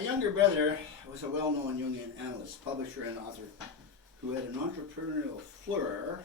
My younger brother was a well-known Jungian analyst, publisher, and author who had an entrepreneurial flair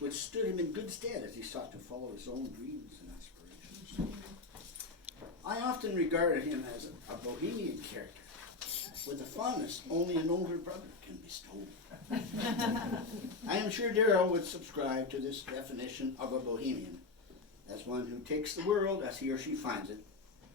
which stood him in good stead as he sought to follow his own dreams and aspirations. I often regarded him as a bohemian character, with a fondness only an older brother can bestow. I am sure Daryl would subscribe to this definition of a bohemian as one who takes the world as he or she finds it,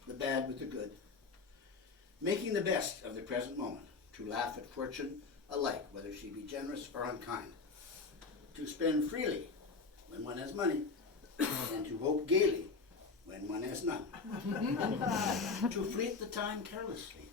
the bad with the good, making the best of the present moment, to laugh at fortune alike, whether she be generous or unkind, to spend freely when one has money, and to hope gaily when one has none, to fleet the time carelessly,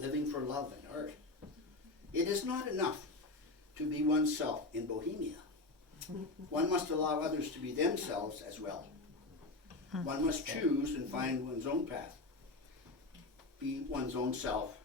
living for love and art. It is not enough to be oneself in Bohemia. One must allow others to be themselves as well. One must choose and find one's own path, be one's own self,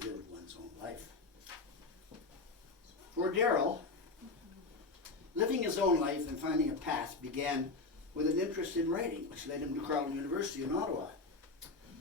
live one's own life. For Daryl, living his own life and finding a path began with an interest in writing, which led him to Carleton University in Ottawa,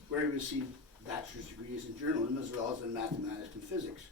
where he received bachelor's degrees in journalism as well as in mathematics and physics.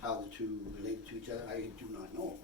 How the two relate to each other, I do not know.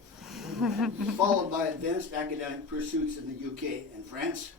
Followed by advanced academic pursuits in the UK and France,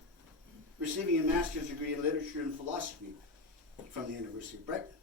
receiving a master's degree in literature and philosophy from the University of Brighton.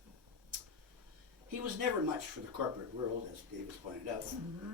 He was never much for the corporate world, as Davis pointed out.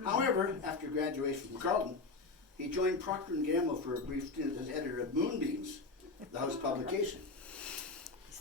However, after graduation from Carleton, he joined Procter & Gamble for a brief stint as editor of Moonbeams, the house publication.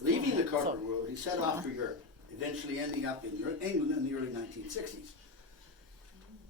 Leaving the corporate world, he set off for Europe, eventually ending up in England in the early 1960s.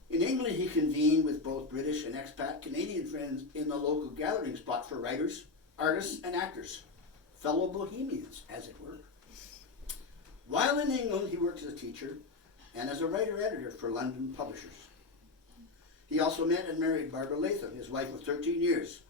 In England, he convened with both British and expat Canadian friends in the local gathering spot for writers, artists, and actors, fellow bohemians, as it were. While in England, he worked as a teacher and as a writer-editor for London publishers. He also met and married Barbara Latham, his wife of 13 years,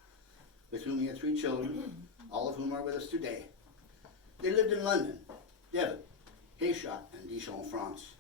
with whom he had 3 children, all of whom are with us today. They lived in London, Devon, Hayshot, and Dijon, France,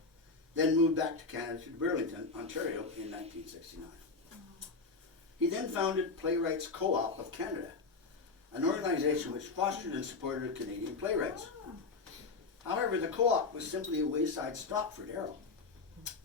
then moved back to Canada to Burlington, Ontario in 1969. He then founded Playwrights Co-op of Canada, an organization which fostered and supported Canadian playwrights. However, the co-op was simply a wayside stop for Daryl,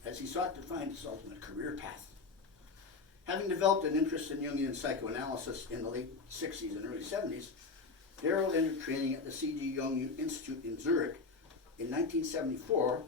as he sought to find his ultimate career path. Having developed an interest in Jungian psychoanalysis in the late 60s and early 70s, Daryl entered training at the C.G. Jung Institute in Zurich in 1974,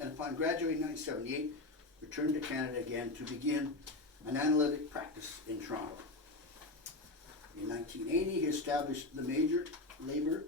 and upon graduating in 1978, returned to Canada again to begin an analytic practice in Toronto. In 1980, he established the major labor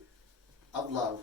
of love,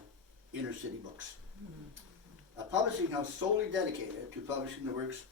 Inner City Books, a publishing house solely dedicated to publishing the works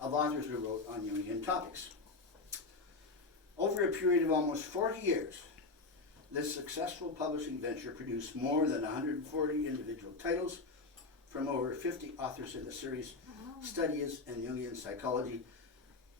of authors who wrote on Jungian topics. Over a period of almost 40 years, this successful publishing venture produced more than 140 individual titles from over 50 authors in the series Studies in Jungian Psychology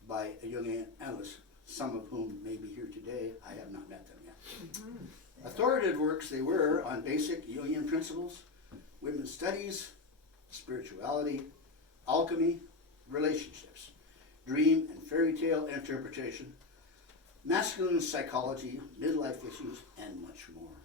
by a Jungian analyst, some of whom may be here today. I have not met them yet. Authoritative works they were on basic Jungian principles, women's studies, spirituality, alchemy, relationships, dream and fairy tale interpretation, masculine psychology, midlife issues, and much more.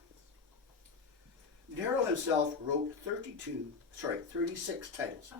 Daryl himself wrote 36 titles,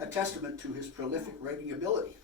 a testament to his prolific writing ability.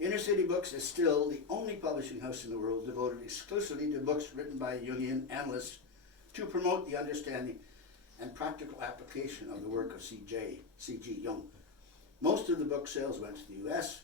Inner City Books is still the only publishing house in the world devoted exclusively to books written by Jungian analysts to promote the understanding and practical application of the work of C.G. Jung. Most of the book sales went to the U.S.,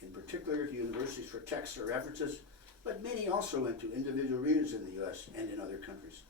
in particular to universities for texts or references, but many also went to individual readers in the U.S. and in other countries.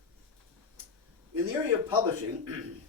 In the area of publishing,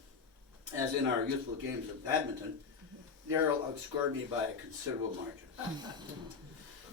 as in our youthful games of badminton, Daryl outscored me by a considerable margin.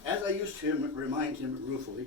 As I used to remind him ruefully,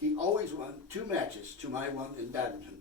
he always won 2 matches to my 1 in badminton.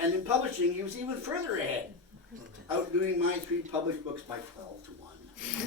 And in publishing, he was even further ahead, outdoing my 3 published books by 12 to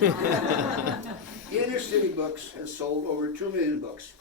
1. Inner City Books has sold over 2 million books,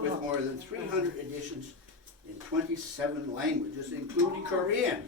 with more than 300 editions in 27 languages, including Korean.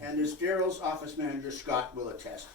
And as Daryl's office manager, Scott, will attest,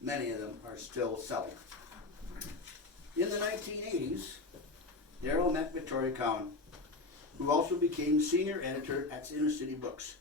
many of them are still selling. In the 1980s, Daryl met Victoria Cowan, who also became senior editor at Inner City Books.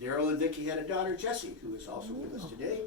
Daryl and Vicki had a daughter, Jessy, who is also with us today.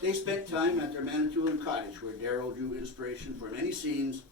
They spent time at their Manitoulin cottage, where Daryl drew inspiration for many scenes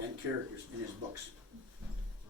and characters in his books.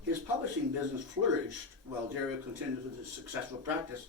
His publishing business flourished while Daryl continued with his successful practice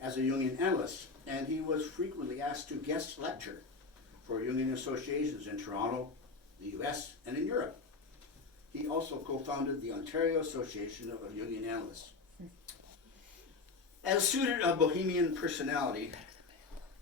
as a Jungian analyst, and he was frequently asked to guest lecture for Jungian associations in Toronto, the US, and in Europe. He also co-founded the Ontario Association of Jungian Analysts. As suited a bohemian personality,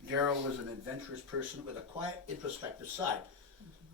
Daryl was an adventurous person with a quiet, introspective side.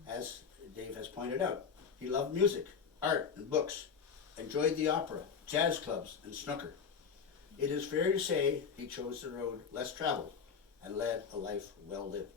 As Dave has pointed out, he loved music, art, and books, enjoyed the opera, jazz clubs, and snooker. It is fair to say he chose the road less traveled and led a life well lived.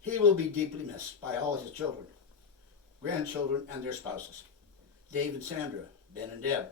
He will be deeply missed by all his children, grandchildren, and their spouses. Dave and Sandra, Ben and Deb,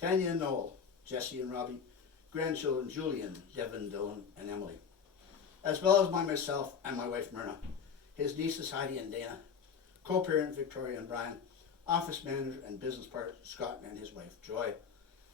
Tanya and Noel, Jessy and Robbie, grandchildren Julian, Devin, Dylan, and Emily, as well as myself and my wife Myrna, his nieces Heidi and Dana, co-parent Victoria and Brian, office manager and business partner Scott and his wife Joy,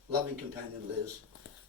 loving companion Liz,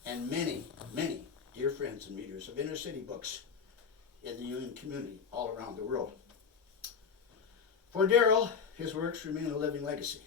and many, many dear friends and readers of inner city books in the Jungian community all around the world. For Daryl, his works remain a living legacy,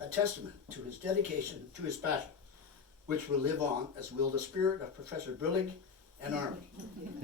a testament to his dedication to his passion, which will live on, as will the spirit of Professor Brillig and Army,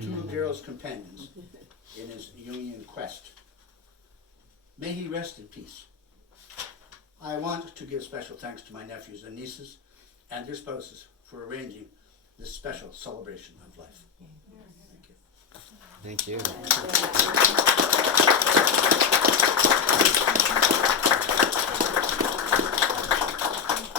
two of Daryl's companions in his Jungian quest. May he rest in peace. I want to give special thanks to my nephews and nieces and their spouses for arranging this special celebration of life. Thank you. Thank you.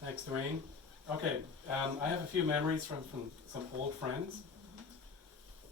Thanks, Dwayne. Okay, I have a few memories from some old friends.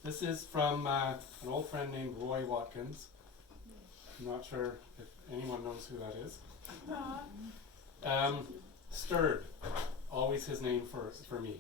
This is from an old friend named Roy Watkins. I'm not sure if anyone knows who that is. Stirred, always his name for me.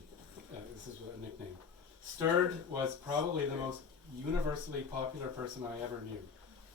This is a nickname. Stirred was probably the most universally popular person I ever knew.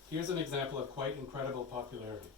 Here's an example of quite incredible popularity.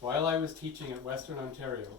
While I was teaching at Western Ontario,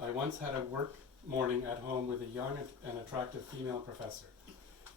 I once had a work morning at home with a young and attractive female professor,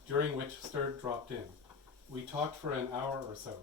during which Stirred dropped in. We talked for an hour or so.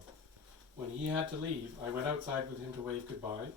When he had to leave, I went outside with him to wave goodbye.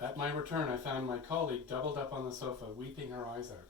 At my return, I found my colleague doubled up on the sofa, weeping her eyes out.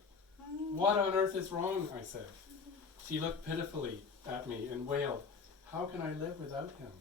"What on earth is wrong?" I said. She looked pitifully at me and wailed, "How can I live without him?"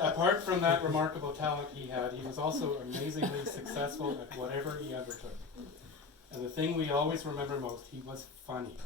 Apart from that remarkable talent he had, he was also amazingly successful at whatever he undertook. And the thing we always remember most, he was funny.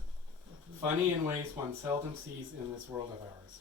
Funny in ways one seldom sees in this world of ours.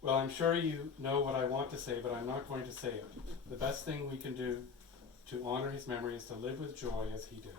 Well, I'm sure you know what I want to say, but I'm not going to say it. The best thing we can do to honor his memory is to live with joy as he did.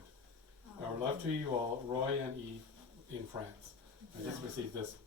Our love to you all, Roy and Eve in France. I just received this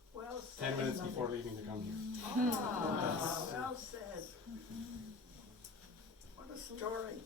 10 minutes before leaving to come here. Well said. What a story.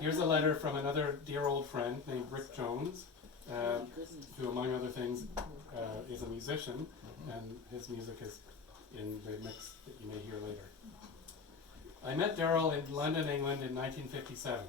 Here's a letter from another dear old friend named Rick Jones, who among other things is a musician, and his music is in the mix that you may hear later. I met Daryl in London, England in 1957.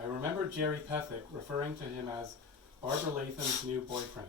I remember Jerry Pethick referring to him as Barbara Latham's new boyfriend.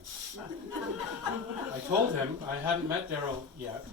I told him I hadn't met Daryl yet.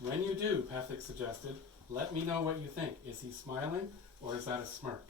When you do, Pethick suggested, let me know what you think. Is he smiling or is that a smirk?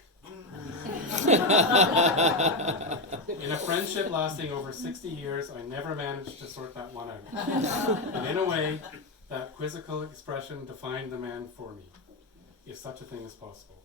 In a friendship lasting over 60 years, I never managed to sort that one out. And in a way, that quizzical expression defined the man for me, if such a thing is possible.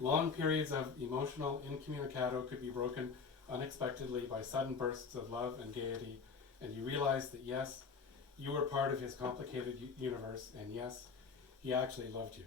Long periods of emotional incommunicado could be broken unexpectedly by sudden bursts of love and gaiety, and you realized that yes, you were part of his complicated universe, and yes, he actually loved you.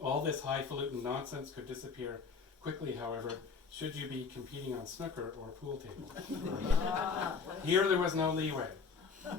All this highfalutin nonsense could disappear quickly, however, should you be competing on snooker or pool table. Here there was no leeway.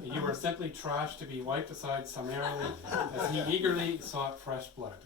You were simply trash to be wiped aside summarily as he eagerly sought fresh blood.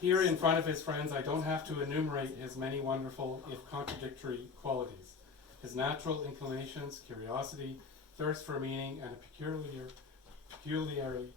Here in front of his friends, I don't have to enumerate his many wonderful, if contradictory, qualities. His natural inclinations, curiosity, thirst for meaning, and a peculiarly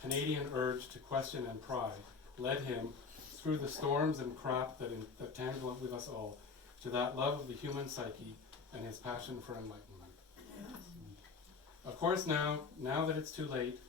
Canadian urge to question and pry led him, through the storms and crap that tangle with us all, to that love of the human psyche and his passion for enlightenment. Of course, now that it's too late,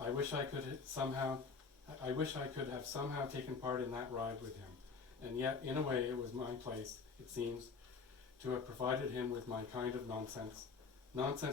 I wish I could have somehow taken part in that ride with him. And yet, in a way, it was my place, it seems, to have provided him with my kind of nonsense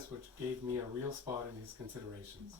which gave me a real spot in his considerations.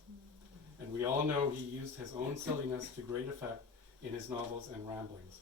And we all know he used his own silliness to great effect in his novels and ramblings.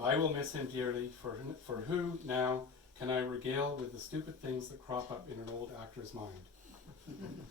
I will miss him dearly, for who, now, can I regale with the stupid things that crop up in an old actor's mind?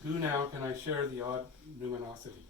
Who now can I share the odd numinosity?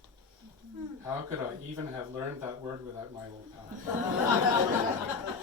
How could I even have learned that word without my old pal?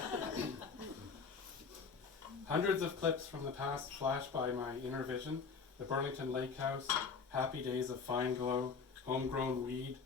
Hundreds of clips from the past flash by my inner vision: the Burlington Lake House, happy days of fine glow, homegrown weed,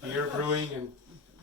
beer brewing in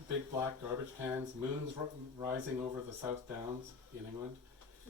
big black garbage cans, moons rising over the South Downs in England,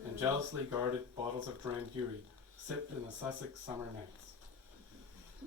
and jealously guarded bottles of Dranguery sipped in the Sussex summer nights.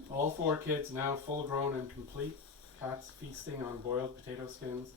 All 4 kids now full grown and complete, cats feasting on boiled potato skins,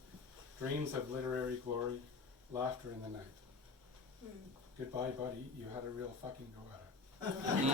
dreams of literary glory, laughter in the night. Goodbye, buddy, you had a real fucking go at it.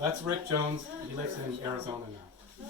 That's Rick Jones. He lives in Arizona now.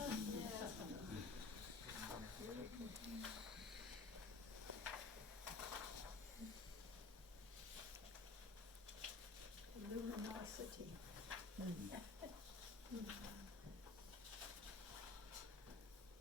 Luminosity.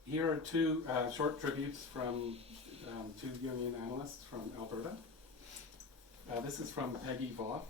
Here are 2 short tributes from 2 union analysts from Alberta. This is from Peggy Voth.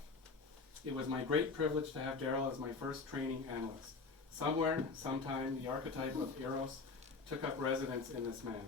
It was my great privilege to have Daryl as my first training analyst. Somewhere, sometime, the archetype of Eros took up residence in this man.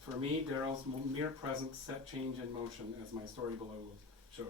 For me, Daryl's mere presence set change in motion, as my story below will show.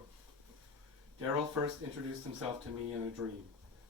Daryl first introduced himself to me in a dream,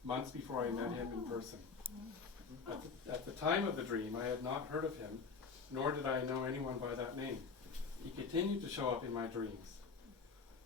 months before I met him in person. At the time of the dream, I had not heard of him, nor did I know anyone by that name. He continued to show up in my dreams.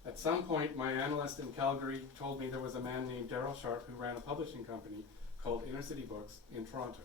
At some point, my analyst in Calgary told me there was a man named Daryl Sharp who ran a publishing company called Inner City Books in Toronto.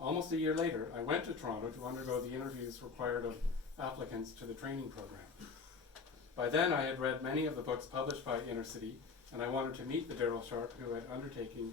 Almost a year later, I went to Toronto to undergo the interviews required of applicants to the training program. By then, I had read many of the books published by Inner City, and I wanted to meet the Daryl Sharp who had undertaken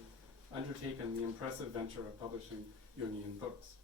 the impressive venture of publishing Jungian books.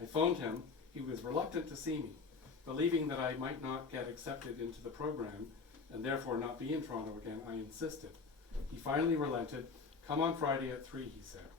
I phoned him. He was reluctant to see me, believing that I might not get accepted into the program and therefore not be in Toronto again. I insisted. He finally relented. Come on Friday at 3, he said.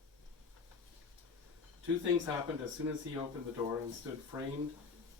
2 things happened as soon as he opened the door and stood framed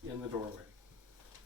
in the doorway.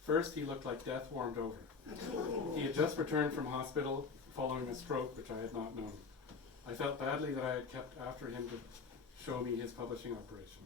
First, he looked like death warmed over. He had just returned from hospital following a stroke, which I had not known. I felt badly that I had kept after him to show me his publishing operation.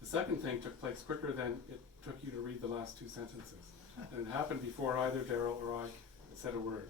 The second thing took place quicker than it took you to read the last 2 sentences, and it happened before either Daryl or I said a word.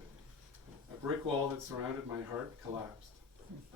A brick wall that surrounded my heart collapsed.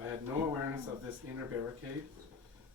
I had no awareness of this inner barricade.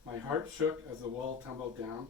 My heart shook as the wall tumbled down.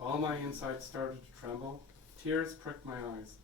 All my insides started to tremble. Tears pricked my eyes.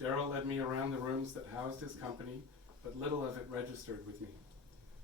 Daryl led me around the rooms that housed his company, but little of it registered with me.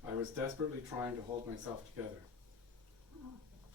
I was desperately trying to hold myself together.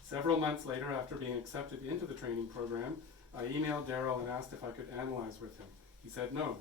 Several months later, after being accepted into the training program, I emailed Daryl and asked if I could analyze with him. He said no.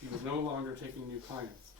He was no longer taking new clients.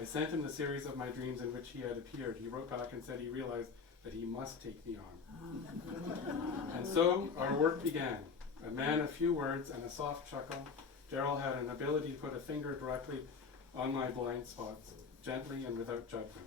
I sent him the series of my dreams in which he had appeared. He wrote back and said he realized that he must take me on. And so our work began. A man of few words and a soft chuckle, Daryl had an ability to put a finger directly on my blind spots, gently and without judgment.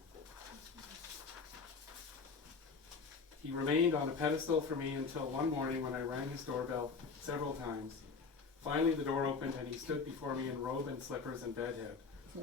He remained on a pedestal for me until one morning when I rang his doorbell several times. Finally, the door opened and he stood before me in robe and slippers and bedhead.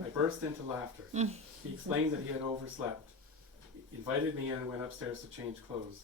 I burst into laughter. He explained that he had overslept, invited me in and went upstairs to change clothes.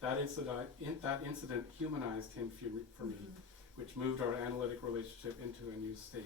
That incident humanized him for me, which moved our analytic relationship into a new stage.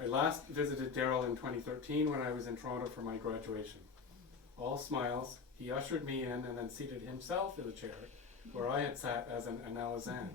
I last visited Daryl in 2013 when I was in Toronto for my graduation. All smiles, he ushered me in and then seated himself in a chair where I had sat as an analysand.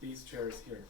these chairs here.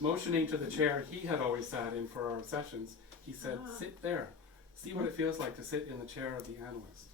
Motioning to the chair he had always sat in for our sessions, he said, "Sit there. See what it feels like to sit in the chair of the analyst."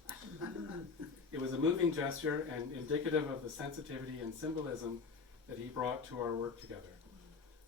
It was a moving gesture and indicative of the sensitivity and symbolism that he brought to our work together.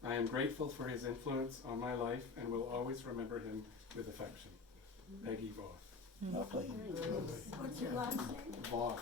I am grateful for his influence on my life and will always remember him with affection. Peggy Voth. Lovely. What's your last name? Voth.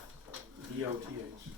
V-O-T-H.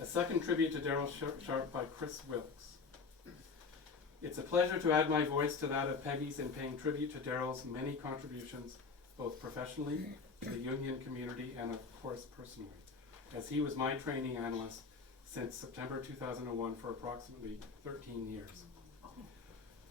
A second tribute to Daryl Sharp by Chris Wilkes. It's a pleasure to add my voice to that of Peggy's in paying tribute to Daryl's many contributions, both professionally, to the union community, and of course personally, as he was my training analyst since September 2001 for approximately 13 years.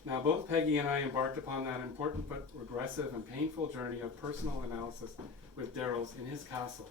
Now, both Peggy and I embarked upon that important but regressive and painful journey of personal analysis with Daryl's in his castle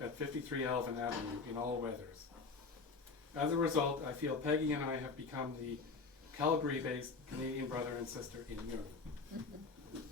at 53 Alvin Avenue in all weathers. As a result, I feel Peggy and I have become the Calgary-based Canadian brother and sister in Jung.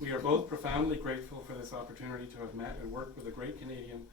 We are both profoundly grateful for this opportunity to have met and worked with a great Canadian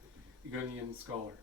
Jungian scholar.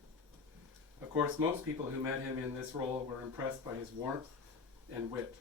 Of course, most people who met him in this role were impressed by his warmth and wit.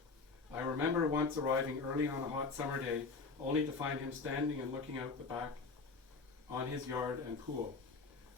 I remember once arriving early on a hot summer day, only to find him standing and looking out the back on his yard and pool.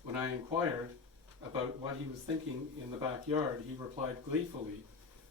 When I inquired about what he was thinking in the backyard, he replied gleefully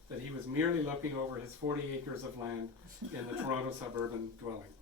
that he was merely looking over his 40 acres of land in the Toronto suburban dwelling.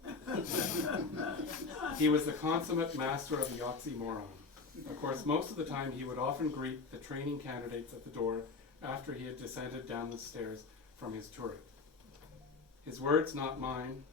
He was the consummate master of the oxymoron. Of course, most of the time he would often greet the training candidates at the door after he had descended down the stairs from his turret. His words, not mine,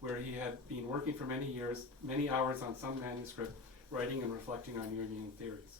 where he had been working for many years, many hours on some manuscript, writing and reflecting on Jungian theories.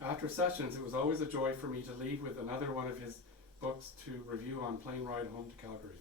After sessions, it was always a joy for me to leave with another one of his books to review on plane ride home to Calgary.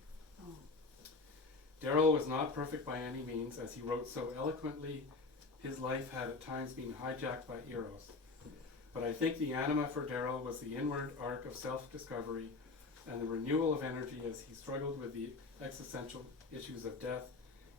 Daryl was not perfect by any means, as he wrote so eloquently. His life had at times been hijacked by eros. But I think the anima for Daryl was the inward arc of self-discovery and the renewal of energy as he struggled with the existential issues of death,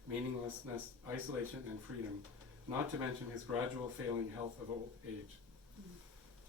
meaninglessness, isolation, and freedom, not to mention his gradual failing health of old age.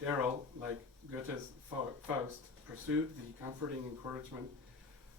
Daryl, like Goethe's Faust, pursued the comforting encouragement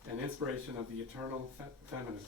and inspiration of the eternal feminine,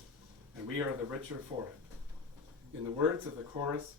and we are the richer for it. In the words of the chorus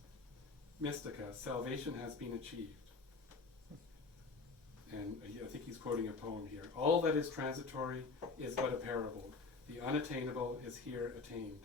Mystica, salvation has been achieved. And I think he's quoting a poem here. All that is transitory is but a parable. The unattainable is here attained.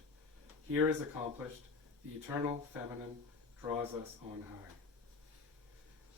Here is accomplished. The eternal feminine draws us on high.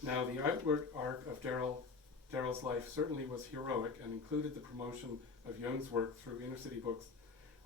Now, the outward arc of Daryl's life certainly was heroic and included the promotion of Jung's work through inner city books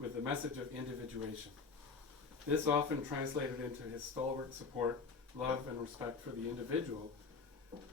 with the message of individuation. This often translated into his stalwart support, love, and respect for the individual,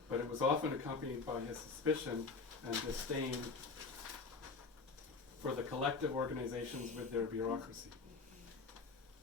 but it was often accompanied by his suspicion and disdain for the collective organizations with their bureaucracy.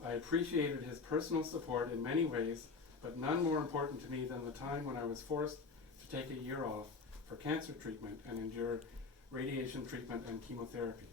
I appreciated his personal support in many ways, but none more important to me than the time when I was forced to take a year off for cancer treatment and endure radiation treatment and chemotherapy.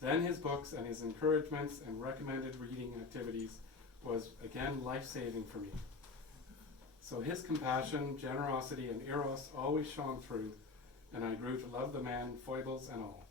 Then his books and his encouragements and recommended reading activities was again life-saving for me. So his compassion, generosity, and eros always shone through, and I grew to love the man, foibles and all.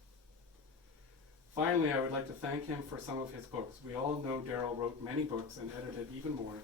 Finally, I would like to thank him for some of his books. We all know Daryl wrote many books and edited even more,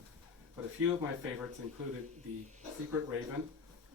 but a few of my favorites included The Secret Raven,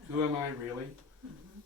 Who Am I Really?,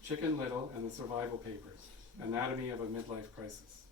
Chicken Little, and The Survival Papers, Anatomy of a Midlife Crisis.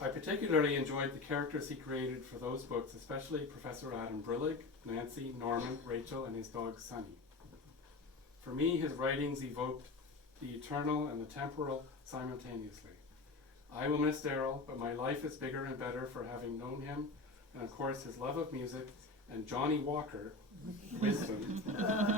I particularly enjoyed the characters he created for those books, especially Professor Adam Brillig, Nancy, Norman, Rachel, and his dog Sunny. For me, his writings evoked the eternal and the temporal simultaneously. I will miss Daryl, but my life is bigger and better for having known him, and of course his love of music and Johnny Walker wisdom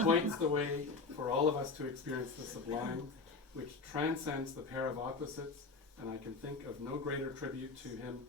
points the way for all of us to experience the sublime, which transcends the pair of opposites, and I can think of no greater tribute to him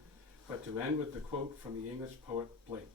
but to end with the quote from the English poet Blake.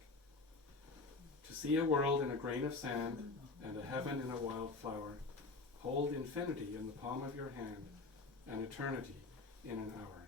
To see a world in a grain of sand and a heaven in a wildflower, hold infinity in the palm of your hand and eternity in an hour.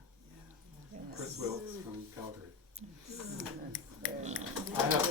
Yes. Chris Wilkes from Calgary. That's very nice. I have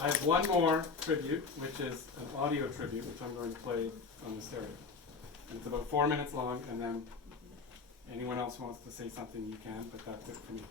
I have one more tribute, which is an audio tribute, which I'm going to play on the stereo. And it's about 4 minutes long, and then anyone else who wants to say something, you can, but that's it for me.